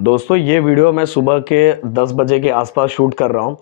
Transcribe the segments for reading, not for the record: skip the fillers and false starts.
दोस्तों ये वीडियो मैं सुबह के 10 बजे के आसपास शूट कर रहा हूँ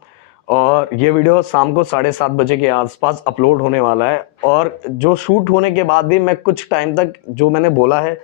और ये वीडियो शाम को 7:30 बजे के आसपास अपलोड होने वाला है। और जो शूट होने के बाद भी मैं कुछ टाइम तक जो मैंने बोला है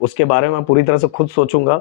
उसके बारे में पूरी तरह से खुद सोचूंगा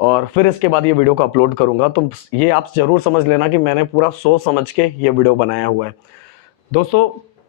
और फिर इसके बाद ये वीडियो को अपलोड करूंगा। तो ये आप जरूर समझ लेना कि मैंने पूरा सोच समझ के ये वीडियो बनाया हुआ है। दोस्तों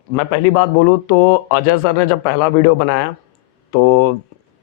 मैं पहली बात बोलूँ तो अजय सर ने जब पहला वीडियो बनाया तो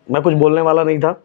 मैं कुछ बोलने वाला नहीं था।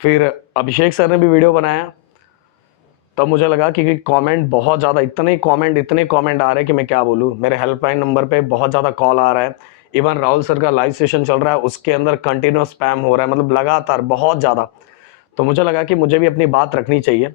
फिर अभिषेक सर ने भी वीडियो बनाया तब मुझे लगा कि कमेंट बहुत ज़्यादा इतने कमेंट आ रहे हैं कि मैं क्या बोलूँ। मेरे हेल्पलाइन नंबर पे बहुत ज़्यादा कॉल आ रहा है। इवन राहुल सर का लाइव सेशन चल रहा है, उसके अंदर कंटिन्यूस स्पैम हो रहा है, मतलब लगातार बहुत ज़्यादा। तो मुझे लगा कि मुझे भी अपनी बात रखनी चाहिए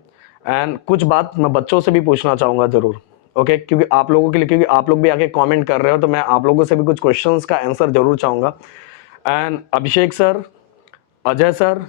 एंड कुछ बात मैं बच्चों से भी पूछना चाहूँगा ज़रूर। ओके, क्योंकि आप लोगों के लिए, क्योंकि आप लोग भी आके कमेंट कर रहे हो तो मैं आप लोगों से भी कुछ क्वेश्चंस का आंसर जरूर चाहूँगा। And Abhishek sir, Ajay sir,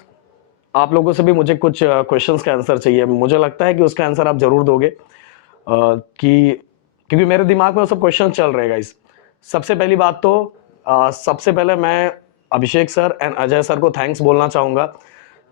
आप लोगों से भी मुझे कुछ क्वेश्चंस का आंसर चाहिए। मुझे लगता है कि उसका आंसर आप जरूर दोगे कि क्योंकि मेरे दिमाग में वो सब क्वेश्चन चल रहे हैं गाइस। सबसे पहली बात तो सबसे पहले मैं अभिषेक सर एंड अजय सर को थैंक्स बोलना चाहूँगा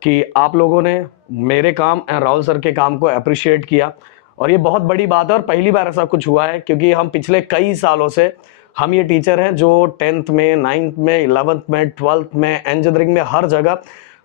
कि आप लोगों ने मेरे काम एंड राहुल सर के काम को अप्रिशिएट किया। और ये बहुत बड़ी बात है और पहली बार ऐसा कुछ हुआ है, क्योंकि हम पिछले कई सालों से हम ये टीचर हैं जो 10th में, 9th में, 11th में, 12th में, इंजीनियरिंग में, हर जगह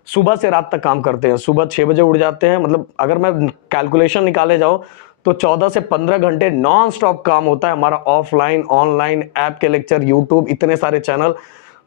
सुबह से रात तक काम करते हैं। सुबह 6 बजे उठ जाते हैं, मतलब अगर मैं कैलकुलेशन निकाले जाऊँ तो 14 से 15 घंटे नॉन स्टॉप काम होता है हमारा, ऑफलाइन ऑनलाइन, ऐप के लेक्चर, यूट्यूब, इतने सारे चैनल।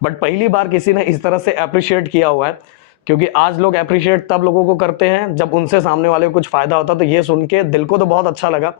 बट पहली बार किसी ने इस तरह से अप्रिशिएट किया हुआ है, क्योंकि आज लोग अप्रिशिएट तब लोगों को करते हैं जब उनसे सामने वाले को कुछ फायदा होता है। तो ये सुन के दिल को तो बहुत अच्छा लगा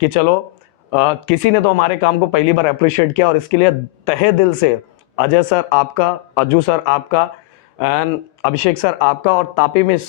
कि चलो किसी ने तो हमारे काम को पहली बार अप्रिशिएट किया। और इसके लिए तहे दिल से अजय सर आपका, अज्जू सर आपका एंड अभिषेक सर आपका और तापी मिस,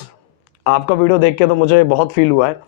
आपका वीडियो देख के तो मुझे बहुत फील हुआ है।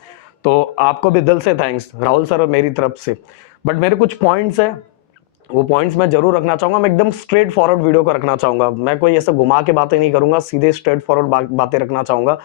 तो आपको भी दिल से थैंक्स राहुल सर और मेरी तरफ से। बट मेरे कुछ पॉइंट्स हैं, वो पॉइंट्स मैं जरूर रखना चाहूंगा। मैं एकदम स्ट्रेट फॉरवर्ड वीडियो को रखना चाहूंगा, मैं कोई ऐसा घुमा के बातें नहीं करूंगा, सीधे स्ट्रेट फॉरवर्ड बातें रखना चाहूंगा।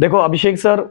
देखो अभिषेक सर,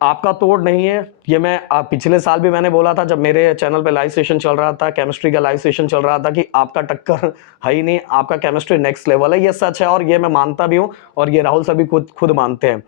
आपका तोड़ नहीं है ये मैं पिछले साल भी मैंने बोला था जब मेरे चैनल पे लाइव सेशन चल रहा था, केमिस्ट्री का लाइव सेशन चल रहा था, कि आपका टक्कर है ही नहीं, आपका केमिस्ट्री नेक्स्ट लेवल है। ये सच है और ये मैं मानता भी हूँ और ये राहुल सर भी खुद खुद मानते हैं।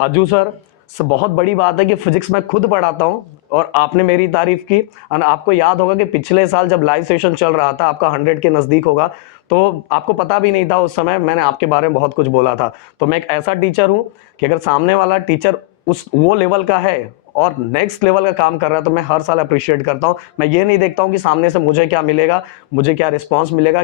अज्जू सर, बहुत बड़ी बात है कि फिजिक्स में खुद पढ़ाता हूँ और आपने मेरी तारीफ की। और आपको याद होगा कि पिछले साल जब लाइव सेशन चल रहा था, आपका 100 के नजदीक होगा, तो आपको पता भी नहीं था उस समय मैंने आपके बारे में बहुत कुछ बोला था। तो मैं एक ऐसा टीचर हूं कि अगर सामने वाला टीचर उस वो लेवल का है और नेक्स्ट लेवल का काम कर रहा है तो मैं हर साल अप्रिशिएट करता हूं। मैं ये नहीं देखता हूं कि सामने से मुझे क्या मिलेगा, मुझे क्या रिस्पांस मिलेगा,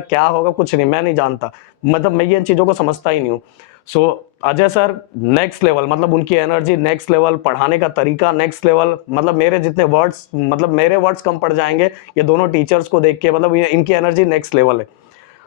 क्या होगा, कुछ नहीं, मैं नहीं जानता, मतलब मैं ये इन चीजों को समझता ही नहीं हूं। सो अजय सर नेक्स्ट लेवल, मतलब उनकी एनर्जी नेक्स्ट लेवल, पढ़ाने का तरीका नेक्स्ट लेवल, मतलब मेरे जितने वर्ड्स, मतलब मेरे वर्ड्स कम पड़ जाएंगे ये दोनों टीचर्स को देख के, मतलब इनकी एनर्जी नेक्स्ट लेवल है।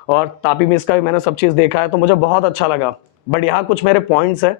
और तापी मिस का भी मैंने सब चीज देखा है तो मुझे बहुत अच्छा लगा। बट यहाँ कुछ मेरे पॉइंट्स है,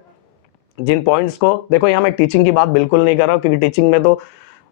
जिन पॉइंट्स को देखो, यहाँ मैं टीचिंग की बात बिल्कुल नहीं कर रहा हूँ, क्योंकि टीचिंग में तो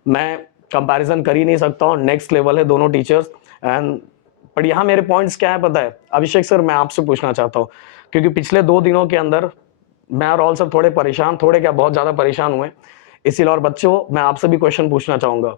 मैं कंपैरिजन कर ही नहीं सकता हूँ, नेक्स्ट लेवल है दोनों टीचर्स एंड। पर यहाँ मेरे पॉइंट्स क्या है पता है अभिषेक सर, मैं आपसे पूछना चाहता हूँ, क्योंकि पिछले 2 दिनों के अंदर मैं और ऑल सर थोड़े परेशान, थोड़े क्या बहुत ज्यादा परेशान हुए, इसीलिए। और बच्चों मैं आपसे भी क्वेश्चन पूछना चाहूंगा।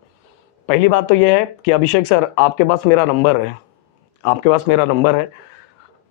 पहली बात तो यह है कि अभिषेक सर आपके पास मेरा नंबर है, आपके पास मेरा नंबर है,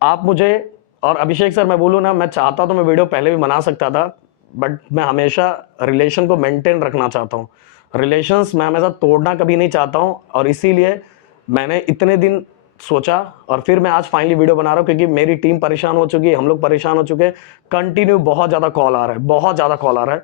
आप मुझे, और अभिषेक सर मैं बोलूँ ना, मैं चाहता तो मैं वीडियो पहले भी बना सकता था, बट मैं हमेशा रिलेशन को मेंटेन रखना चाहता हूँ। रिलेशंस मैं हमेशा तोड़ना कभी नहीं चाहता हूँ, और इसीलिए मैंने इतने दिन सोचा और फिर मैं आज फाइनली वीडियो बना रहा हूँ, क्योंकि मेरी टीम परेशान हो चुकी है, हम लोग परेशान हो चुके हैं, कंटिन्यू बहुत ज़्यादा कॉल आ रहा है, बहुत ज़्यादा कॉल आ रहा है।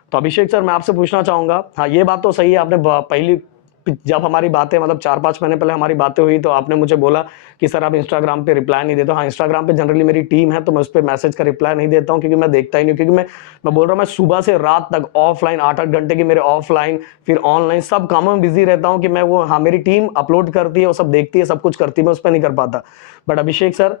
तो अभिषेक सर मैं आपसे पूछना चाहूँगा, हाँ ये बात तो सही है, आपने पहली जब हमारी बातें, मतलब 4-5 महीने पहले हमारी बातें हुई तो आपने मुझे बोला कि सर आप इंस्टाग्राम पे रिप्लाई नहीं देते हो। हाँ, इंस्टाग्राम पे जनरली मेरी टीम है तो मैं उस पर मैसेज का रिप्लाई नहीं देता हूँ, क्योंकि मैं देखता ही नहीं, क्योंकि मैं बोल रहा हूँ, मैं सुबह से रात तक ऑफलाइन 8-8 घंटे की मेरे ऑफलाइन फिर ऑनलाइन सब कामों में बिजी रहता हूँ कि मैं वो, हाँ मेरी टीम अपलोड करती है, वो सब देखती है, सब कुछ करती है, मैं उस पर नहीं कर पाता। बट अभिषेक सर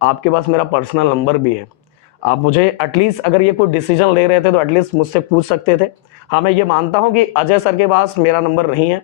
आपके पास मेरा पर्सनल नंबर भी है, आप मुझे एटलीस्ट अगर ये कोई डिसीजन ले रहे थे तो एटलीस्ट मुझसे पूछ सकते थे। हाँ मैं ये मानता हूँ कि अजय सर के पास मेरा नंबर नहीं है,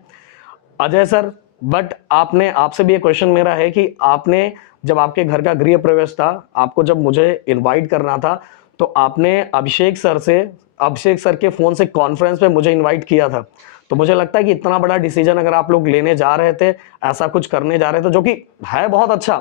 अजय सर, बट आपने, आपसे भी एक क्वेश्चन मेरा है कि आपने जब आपके घर का गृह प्रवेश था, आपको जब मुझे इनवाइट करना था तो आपने अभिषेक सर के फोन से कॉन्फ्रेंस पे मुझे इनवाइट किया था। तो मुझे लगता है कि इतना बड़ा डिसीजन अगर आप लोग लेने जा रहे थे, ऐसा कुछ करने जा रहे थे, जो कि है बहुत अच्छा,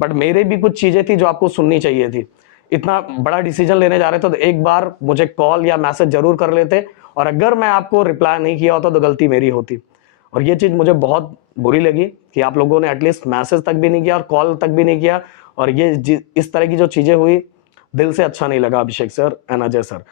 बट मेरे भी कुछ चीजें थी जो आपको सुननी चाहिए थी। इतना बड़ा डिसीजन लेने जा रहे थे तो एक बार मुझे कॉल या मैसेज जरूर कर लेते, और अगर मैं आपको रिप्लाई नहीं किया होता तो गलती मेरी होती। और ये चीज़ मुझे बहुत बुरी लगी कि आप लोगों ने एटलीस्ट मैसेज तक भी नहीं किया और कॉल तक भी नहीं किया, और ये इस तरह की जो चीज़ें हुई, दिल से अच्छा नहीं लगा अभिषेक सर एंड अजय सर।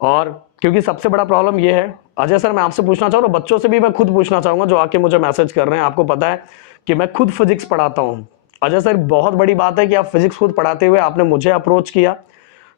और क्योंकि सबसे बड़ा प्रॉब्लम ये है, अजय सर मैं आपसे पूछना चाहूँ, बच्चों से भी मैं खुद पूछना चाहूँगा जो आके मुझे मैसेज कर रहे हैं। आपको पता है कि मैं खुद फिजिक्स पढ़ाता हूँ। अजय सर बहुत बड़ी बात है कि आप फिजिक्स खुद पढ़ाते हुए आपने मुझे अप्रोच किया,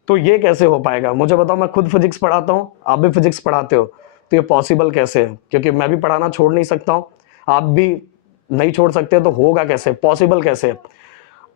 तो ये कैसे हो पाएगा? मुझे बताओ, मैं खुद फिजिक्स पढ़ाता हूँ, आप भी फिजिक्स पढ़ाते हो, तो ये पॉसिबल कैसे है? क्योंकि मैं भी पढ़ाना छोड़ नहीं सकता हूँ, आप भी नहीं छोड़ सकते, तो होगा कैसे, पॉसिबल कैसे?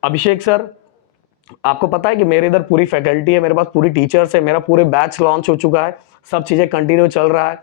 अभिषेक सर, आपको पता है कि मेरे इधर पूरी फैकल्टी है, मेरे पास पूरी टीचर्स है, मेरा पूरे बैच लॉन्च हो चुका है, सब चीज़ें कंटिन्यू चल रहा है,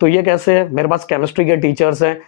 तो ये कैसे है? मेरे पास केमिस्ट्री के टीचर्स हैं,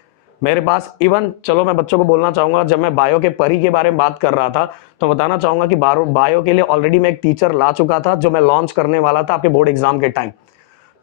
मेरे पास इवन, चलो मैं बच्चों को बोलना चाहूँगा, जब मैं बायो के परी के बारे में बात कर रहा था तो बताना चाहूँगा कि बायो के लिए ऑलरेडी मैं एक टीचर ला चुका था जो मैं लॉन्च करने वाला था आपके बोर्ड एग्जाम के टाइम।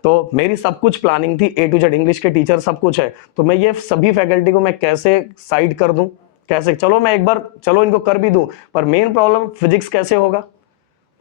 तो मेरी सब कुछ प्लानिंग थी, ए टू जेड, इंग्लिश के टीचर सब कुछ है, तो मैं ये सभी फैकल्टी को मैं कैसे साइड कर दूं, कैसे? चलो मैं एक बार, चलो इनको कर भी दूं, पर मेन प्रॉब्लम फिजिक्स कैसे होगा?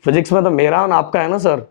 फिजिक्स में तो मेरा और आपका है ना सर,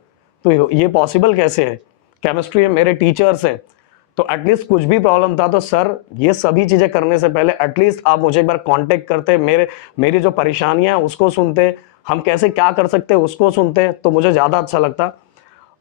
तो ये पॉसिबल कैसे है? केमिस्ट्री है, मेरे टीचर्स हैं, तो एटलीस्ट कुछ भी प्रॉब्लम था तो सर ये सभी चीजें करने से पहले एटलीस्ट आप मुझे एक बार कांटेक्ट करते, मेरी जो परेशानियां हैं उसको सुनते, हम कैसे क्या कर सकते हैं उसको सुनते, तो मुझे ज्यादा अच्छा लगता।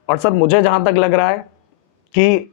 और सर मुझे जहां तक लग रहा है कि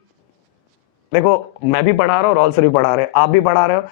देखो, मैं भी पढ़ा रहा हूँ, राहुल सर भी पढ़ा रहे हैं, आप भी पढ़ा रहे हो,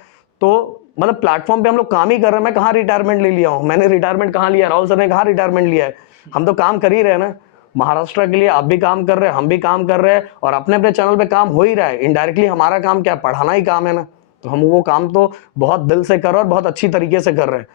तो मतलब प्लेटफॉर्म पे हम लोग काम ही कर रहे हैं। मैं कहाँ रिटायरमेंट ले लिया हूँ? मैंने रिटायरमेंट कहाँ लिया? राहुल सर ने कहाँ रिटायरमेंट लिया है? हम तो काम कर ही रहे हैं ना महाराष्ट्र के लिए, आप भी काम कर रहे हैं, हम भी काम कर रहे हैं, और अपने अपने चैनल पे काम हो ही रहा है। इनडायरेक्टली हमारा काम क्या है? पढ़ाना ही काम है ना, तो हम वो काम तो बहुत दिल से कर रहे हैं और बहुत अच्छी तरीके से कर रहे हैं।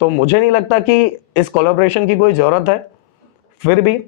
तो मुझे नहीं लगता कि इस कोलैबोरेशन की कोई जरूरत है। फिर भी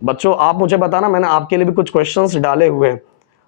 बच्चों, आप मुझे बताना, मैंने आपके लिए भी कुछ क्वेश्चंस डाले हुए हैं,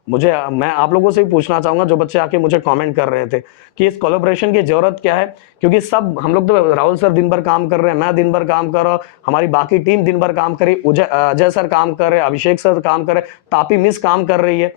मैं आप लोगों से भी पूछना चाहूंगा जो बच्चे आके मुझे कमेंट कर रहे थे कि इस कोलैबोरेशन की जरूरत क्या है। क्योंकि सब हम लोग, तो राहुल सर दिन भर काम कर रहे हैं, मैं दिन भर काम कर रहा हूँ, हमारी बाकी टीम दिन भर काम कर रही है, अजय सर काम कर रहे हैं, अभिषेक सर काम कर रहे हैं, तापी मिस काम कर रही है,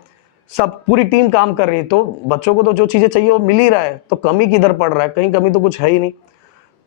सब पूरी टीम काम कर रही है, तो बच्चों को तो जो चीजें चाहिए वो मिल ही रहा है, तो कमी किधर पड़ रहा है? कहीं कमी तो कुछ है ही नहीं।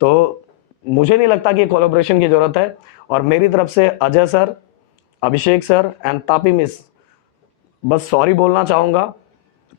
तो मुझे नहीं लगता कि कोलैबोरेशन की जरूरत है। और मेरी तरफ से Ajay sir, Abhishek sir and Tapi miss, बस सॉरी बोलना चाहूंगा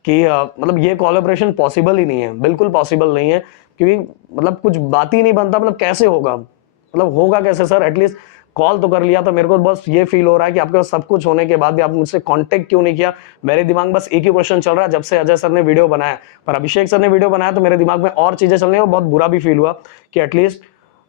कि मतलब ये कोलैबोरेशन पॉसिबल ही नहीं है, बिल्कुल पॉसिबल नहीं है, क्योंकि मतलब कुछ बात ही नहीं बनता, मतलब कैसे होगा, मतलब होगा कैसे सर? एटलीस्ट कॉल तो कर लिया। तो मेरे को बस ये फील हो रहा है कि आपके पास सब कुछ होने के बाद भी आप मुझसे कांटेक्ट क्यों नहीं किया। मेरे दिमाग में बस एक ही क्वेश्चन चल रहा है जब से अजय सर ने वीडियो बनाया, पर अभिषेक सर ने वीडियो बनाया तो मेरे दिमाग में और चीजें चल रही है, और बहुत बुरा भी फील हुआ कि एटलीस्ट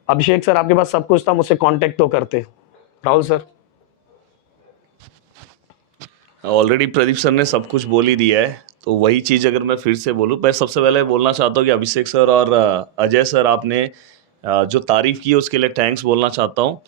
अभिषेक सर आपके पास सब कुछ था, मुझसे कांटेक्ट तो करते। Rahul sir, already Pradeep sir ने सब कुछ बोल ही दिया है, तो वही चीज़ अगर मैं फिर से बोलूँ, मैं सबसे पहले बोलना चाहता हूँ कि अभिषेक सर और अजय सर, आपने जो तारीफ़ की है उसके लिए थैंक्स बोलना चाहता हूँ।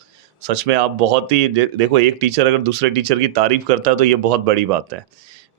सच में आप बहुत ही देखो, एक टीचर अगर दूसरे टीचर की तारीफ़ करता है तो ये बहुत बड़ी बात है।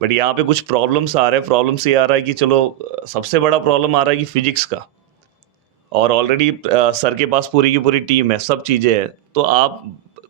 बट यहाँ पे कुछ प्रॉब्लम्स आ रहे हैं। प्रॉब्लम्स ये आ रहा है कि चलो, सबसे बड़ा प्रॉब्लम आ रहा है कि फिजिक्स का, और ऑलरेडी सर के पास पूरी की पूरी टीम है, सब चीज़ें हैं। तो आप,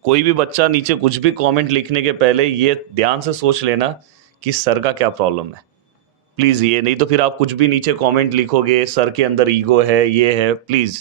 कोई भी बच्चा नीचे कुछ भी कमेंट लिखने के पहले ये ध्यान से सोच लेना कि सर का क्या प्रॉब्लम है। प्लीज़ ये नहीं तो फिर आप कुछ भी नीचे कमेंट लिखोगे, सर के अंदर ईगो है, ये है। प्लीज़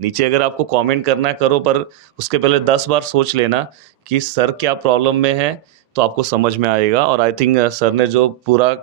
नीचे अगर आपको कमेंट करना है करो, पर उसके पहले 10 बार सोच लेना कि सर क्या प्रॉब्लम में है, तो आपको समझ में आएगा। और आई थिंक सर ने जो पूरा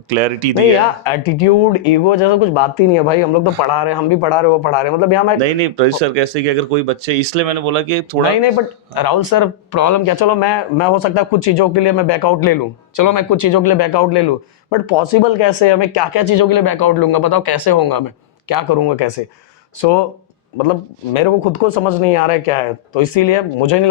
क्लैरिटी नहीं दिया है। यार, एटीट्यूड ईगो जैसा कुछ बात ही नहीं है भाई, हम लोग तो पढ़ा रहे हैं, हम भी पढ़ा रहे हैं, वो पढ़ा रहे हैं, मतलब यहाँ मैं, नहीं नहीं प्रदीप सर, कैसे कि अगर कोई बच्चे, इसलिए मैंने बोला कि थोड़ा, नहीं नहीं, बट राहुल सर प्रॉब्लम क्या, चलो मैं हो सकता है कुछ चीजों के लिए मैं बैकआउट ले लूं, चलो मैं कुछ चीजों के लिए बैकआउट ले लूं, बट पॉसिबल कैसे है? मैं क्या क्या चीजों के लिए बैकआउट लूंगा? बताओ कैसे होगा, मैं क्या करूंगा कैसे? सो मतलब मेरे को खुद को समझ नहीं आ रहा है क्या है, तो इसीलिए मुझे नहीं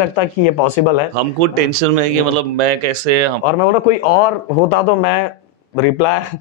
लगता कि ये पॉसिबल है। हमको टेंशन में है कि मतलब मैं कैसे हम। और मैं बोला कोई और होता तो मैं रिप्लाई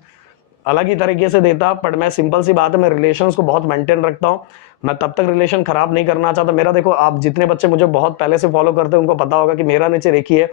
अलग ही तरीके से देता, बट मैं, सिंपल सी बात है, मैं रिलेशंस को बहुत मेंटेन रखता हूँ, मैं तब तक रिलेशन खराब नहीं करना चाहता। मेरा देखो, आप जितने बच्चे मुझे बहुत पहले से फॉलो करते हैं उनको पता होगा कि मेरा नेचर एक ही है,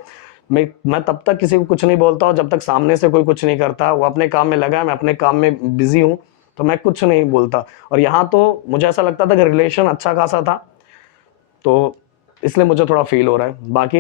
मैं तब तक किसी को कुछ नहीं बोलता हूँ जब तक सामने से कोई कुछ नहीं करता। वो अपने काम में लगा है, मैं अपने काम में बिजी हूँ, तो मैं कुछ नहीं बोलता। और यहाँ तो मुझे ऐसा लगता था कि रिलेशन अच्छा खासा था, तो इसलिए मुझे थोड़ा फील हो रहा है। बाकी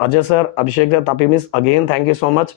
Ajay sir, Abhishek sir, Tapi miss, again thank you so much,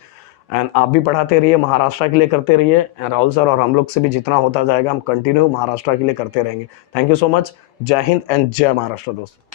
and आप भी पढ़ाते रहिए, महाराष्ट्र के लिए करते रहिए, एंड राहुल सर और हम लोग से भी जितना होता जाएगा हम कंटिन्यू महाराष्ट्र के लिए करते रहेंगे। Thank you so much. जय हिंद एंड जय महाराष्ट्र दोस्तों।